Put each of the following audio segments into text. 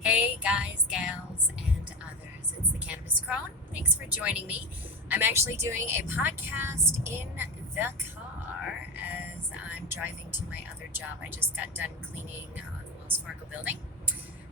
Hey guys, gals, and others. It's the Cannabis Crone. Thanks for joining me. I'm actually doing a podcast in the car as I'm driving to my other job. I just got done cleaning the Wells Fargo building.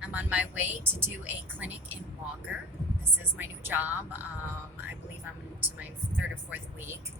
I'm on my way to do a clinic in Walker. This is my new job. I believe I'm into my third or fourth week.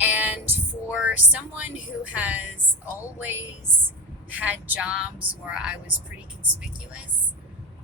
And for someone who has always had jobs where I was pretty conspicuous,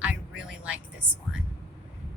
I really like this one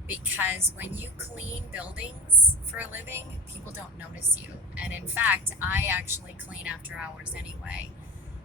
because when you clean buildings for a living, people don't notice you. And in fact, I actually clean after hours anyway.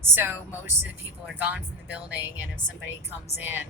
So most of the people are gone from the building, and if somebody comes in,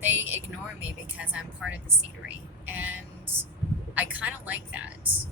they ignore me because I'm part of the scenery. And I kind of like that.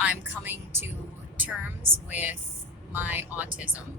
I'm coming to terms with my autism,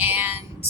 and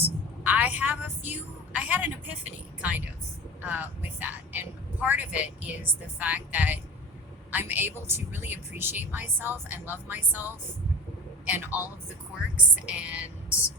I had an epiphany kind of with that. And part of it is the fact that I'm able to really appreciate myself and love myself and all of the quirks and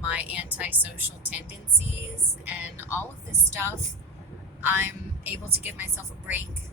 my antisocial tendencies and all of this stuff. I'm able to give myself a break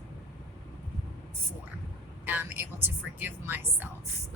for. I'm able to forgive myself.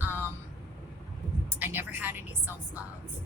I never had any self love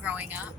growing up,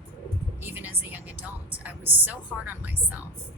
even as a young adult. I was so hard on myself.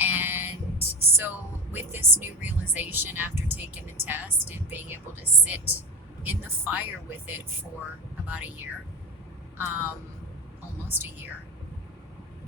And so, with this new realization after taking the test and being able to sit in the fire with it for about a year, almost a year,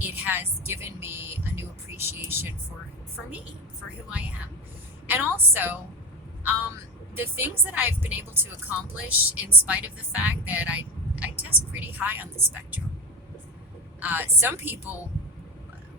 it has given me a new appreciation for me, for who I am. And also, the things that I've been able to accomplish in spite of the fact that I test pretty high on the spectrum. Some people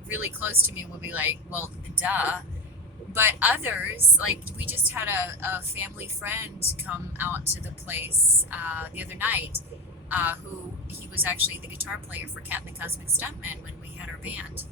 really close to me will be like, well, duh. But others, like we just had a family friend come out to the place the other night, who he was actually the guitar player for Cat and the Cosmic Stuntmen when we had our band.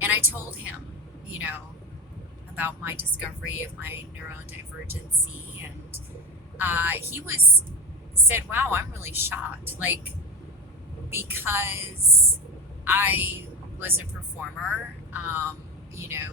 And I told him, about my discovery of my neurodivergency, and he said, "Wow, I'm really shocked." Like, because I was a performer,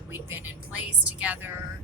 we'd been in plays together,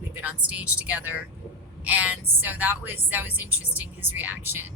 we'd been on stage together, and so that was interesting. His reaction,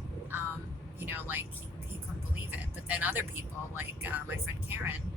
like he couldn't believe it. But then other people, like my friend Karen.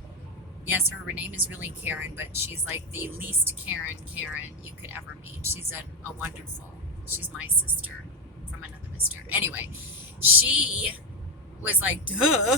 Yes, her name is really Karen, but she's like the least Karen you could ever meet. She's a wonderful, she's my sister from another mister. Anyway, she was like, duh,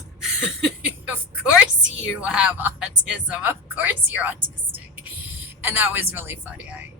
of course you have autism. Of course you're autistic. And that was really funny. I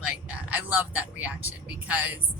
like that. I love that reaction because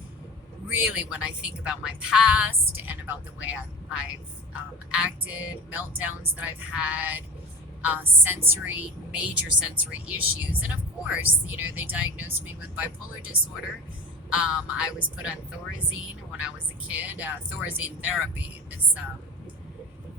really when I think about my past and about the way I've acted, meltdowns that I've had, major sensory issues. And of course, they diagnosed me with bipolar disorder. I was put on Thorazine when I was a kid, Thorazine therapy.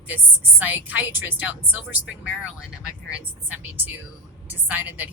This psychiatrist out in Silver Spring, Maryland, that my parents had sent me to, decided that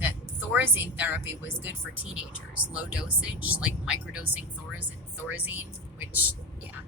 that Thorazine therapy was good for teenagers, low dosage, like microdosing Thorazine, which, yeah,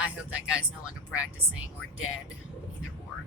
I hope that guy's no longer practicing or dead, either or.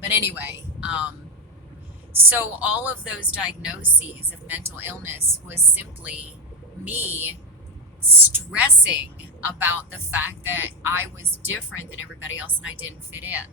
But anyway, so all of those diagnoses of mental illness was simply me stressing about the fact that I was different than everybody else and I didn't fit in.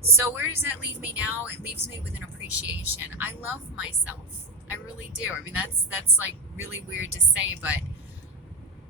So where does that leave me now? It leaves me with an appreciation. I love myself. I really do. I mean, that's like really weird to say, but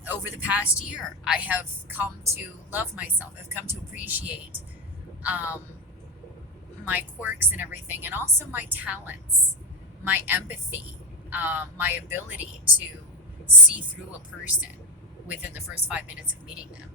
over the past year, I have come to love myself. I've come to appreciate um, my quirks and everything, and also my talents, my empathy, my ability to see through a person within the first 5 minutes of meeting them,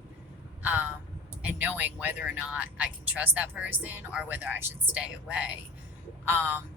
and knowing whether or not I can trust that person or whether I should stay away.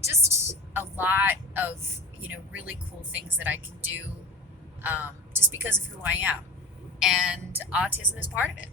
Just a lot of really cool things that I can do, just because of who I am. And autism is part of it.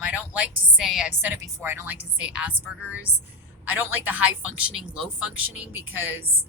I don't like to say, I've said it before, I don't like to say Asperger's. I don't like the high functioning, low functioning, because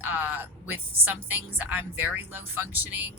with some things I'm very low functioning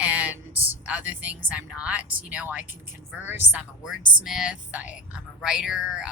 and other things I'm not. You know, I can converse. I'm a wordsmith. I'm a writer.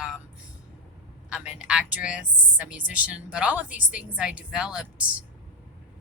I'm an actress, a musician. But all of these things I developed,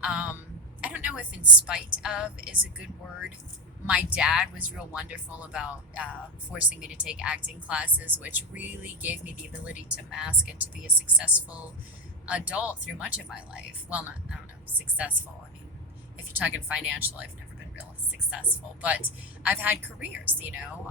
I don't know if in spite of is a good word. My dad was real wonderful about forcing me to take acting classes, which really gave me the ability to mask and to be a successful adult through much of my life. Well, not, I don't know, successful. I mean, if you're talking financial, I've never been real successful, but I've had careers, you know.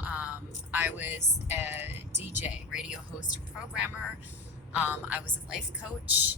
I was a DJ, radio host, and programmer. I was a life coach.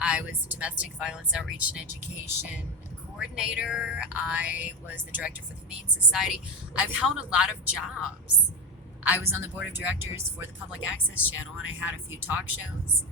I was a domestic violence outreach and education coordinator. I was the director for the Humane Society. I've held a lot of jobs. I was on the board of directors for the Public Access Channel, and I had a few talk shows.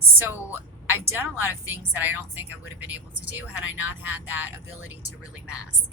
So I've done a lot of things that I don't think I would have been able to do had I not had that ability to really mask.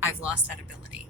I've lost that ability.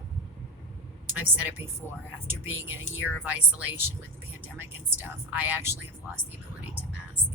I've said it before. After being in a year of isolation with the pandemic and stuff, I actually have lost the ability to mask.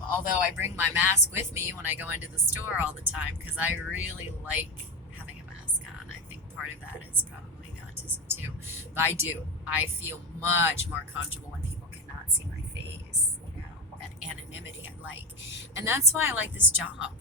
Although I bring my mask with me when I go into the store all the time because I really like having a mask on. I think part of that is probably the autism too. But I do. I feel much more comfortable when people cannot see my face. You know, that anonymity I like. And that's why I like this job.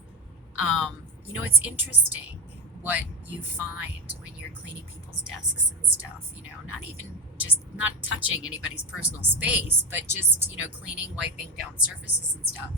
You know, it's interesting what you find when you're cleaning people's desks and stuff, you know, not even just not touching anybody's personal space, but just, you know, cleaning, wiping down surfaces and stuff,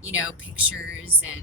you know, pictures and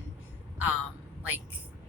like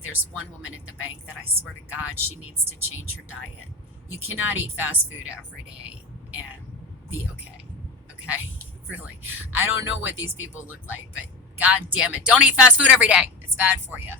there's one woman at the bank that I swear to God, she needs to change her diet. You cannot eat fast food every day and be okay. Okay. Really. I don't know what these people look like, but God damn it. Don't eat fast food every day. It's bad for you.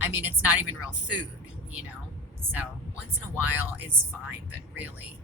I mean, it's not even real food, you know? So once in a while is fine, but really,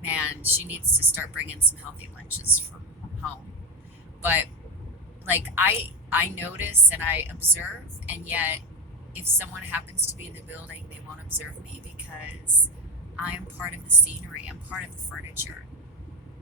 man, she needs to start bringing some healthy lunches from home. But like I notice and I observe, and yet if someone happens to be in the building, they won't observe me because I am part of the scenery. I'm part of the furniture.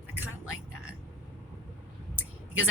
I kind of like that because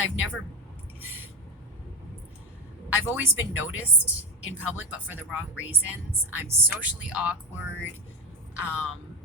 I've always been noticed in public, but for the wrong reasons. I'm socially awkward.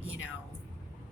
You know,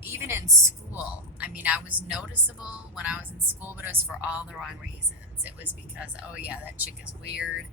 even in school, I mean, I was noticeable when I was in school, but it was for all the wrong reasons. It was because, oh yeah, that chick is weird,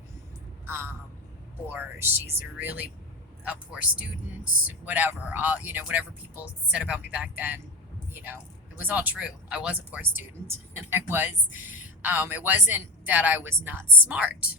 or she's a poor student, whatever. You know, whatever people said about me back then, you know, it was all true. I was a poor student, and it wasn't that I was not smart,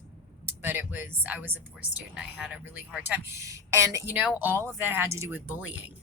but I was a poor student. I had a really hard time. And, you know, all of that had to do with bullying.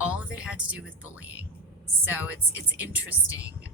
All of it had to do with bullying. So it's interesting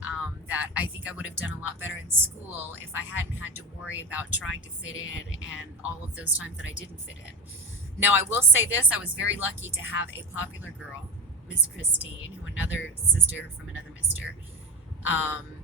that I think I would have done a lot better in school if I hadn't had to worry about trying to fit in and all of those times that I didn't fit in. Now, I will say this. I was very lucky to have a popular girl, Miss Christine, who another sister from another mister.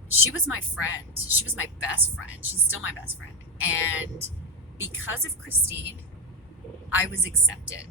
She was my friend. She was my best friend. She's still my best friend. And because of Christine, I was accepted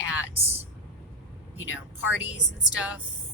at, you know, parties and stuff.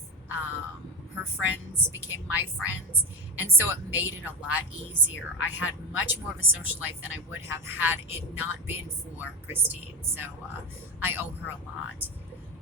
Her friends became my friends. And so it made it a lot easier. I had much more of a social life than I would have had it not been for Christine. So I owe her a lot.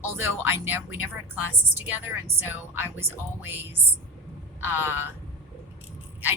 Although we never had classes together. And so I was always, I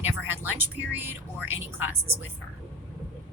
never had lunch period or any classes with her.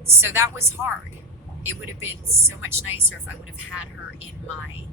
So that was hard. It would have been so much nicer if I would have had her in my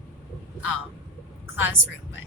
classroom, but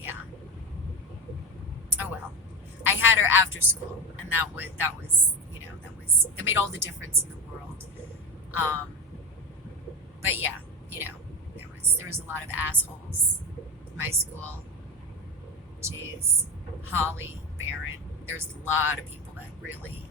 yeah. Oh well. I had her after school, and that was you know, that made all the difference in the world. But yeah, you know, there was a lot of assholes in my school. Jeez, Holly, Barron. There's a lot of people that really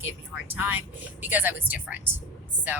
gave me a hard time because I was different. So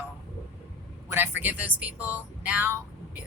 would I forgive those people now? No.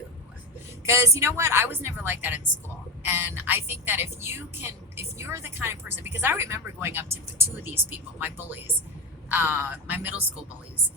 Because you know what? I was never like that in school. And I think that if you're the kind of person, because I remember going up to two of these people, my bullies, my middle school bullies,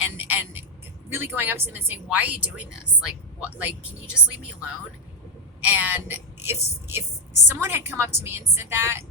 and really going up to them and saying, why are you doing this? Like, what, like, can you just leave me alone? And if someone had come up to me and said that,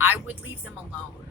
I would leave them alone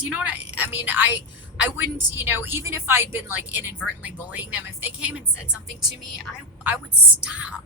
Do you know what I mean? I wouldn't, you know, even if I'd been like inadvertently bullying them, if they came and said something to me, I would stop.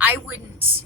I wouldn't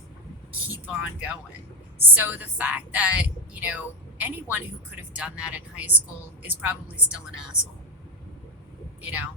keep on going. So the fact that, you know, anyone who could have done that in high school is probably still an asshole. You know,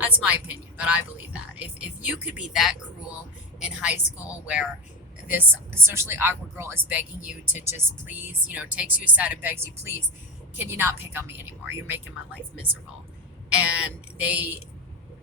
that's my opinion, but I believe that. If you could be that cruel in high school where this socially awkward girl is begging you to just please, you know, takes you aside and begs you, please, can you not pick on me anymore? You're making my life miserable. And they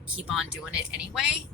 keep on doing it anyway.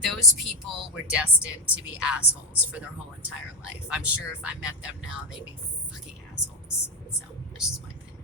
Those people were destined to be assholes for their whole entire life. I'm sure if I met them now, they'd be fucking assholes. So that's just my opinion.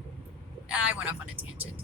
I went off on a tangent.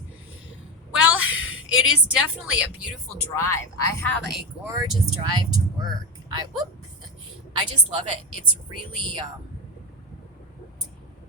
Well, it is definitely a beautiful drive. I have a gorgeous drive to work. I just love it. It's really,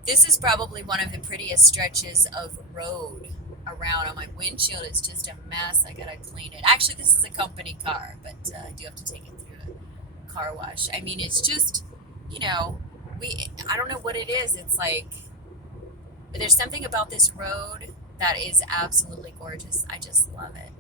this is probably one of the prettiest stretches of road around. On my windshield, it's just a mess. I gotta clean it. Actually, this is a company car, but I do have to take it through a car wash. I mean, it's just, you know, I don't know what it is. It's like, but there's something about this road that is absolutely gorgeous. I just love it.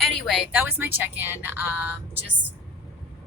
Anyway, that was my check-in. Just,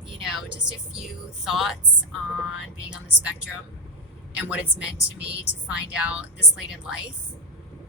you know, just a few thoughts on being on the spectrum and what it's meant to me to find out this late in life.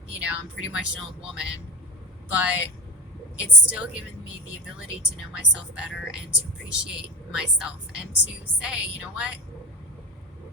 You know, I'm pretty much an old woman, but it's still given me the ability to know myself better and to appreciate myself and to say, you know what,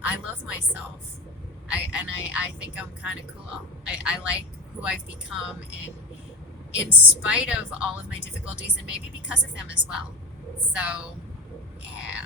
I love myself. I think I'm kind of cool. I like who I've become in spite of all of my difficulties and maybe because of them as well. So, yeah.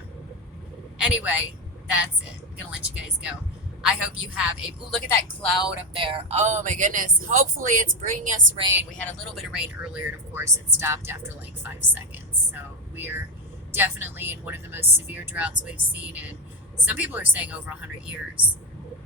Anyway, that's it. I'm going to let you guys go. I hope you have a... Ooh, look at that cloud up there. Oh, my goodness. Hopefully it's bringing us rain. We had a little bit of rain earlier, and of course it stopped after like 5 seconds. So we're definitely in one of the most severe droughts we've seen in, some people are saying, over 100 years.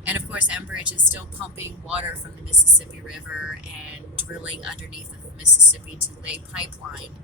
And of course, Enbridge is still pumping water from the Mississippi River and drilling underneath the Mississippi to lay pipeline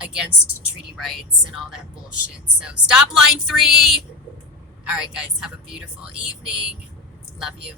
against treaty rights and all that bullshit. So stop line 3. All right, guys, have a beautiful evening. Love you.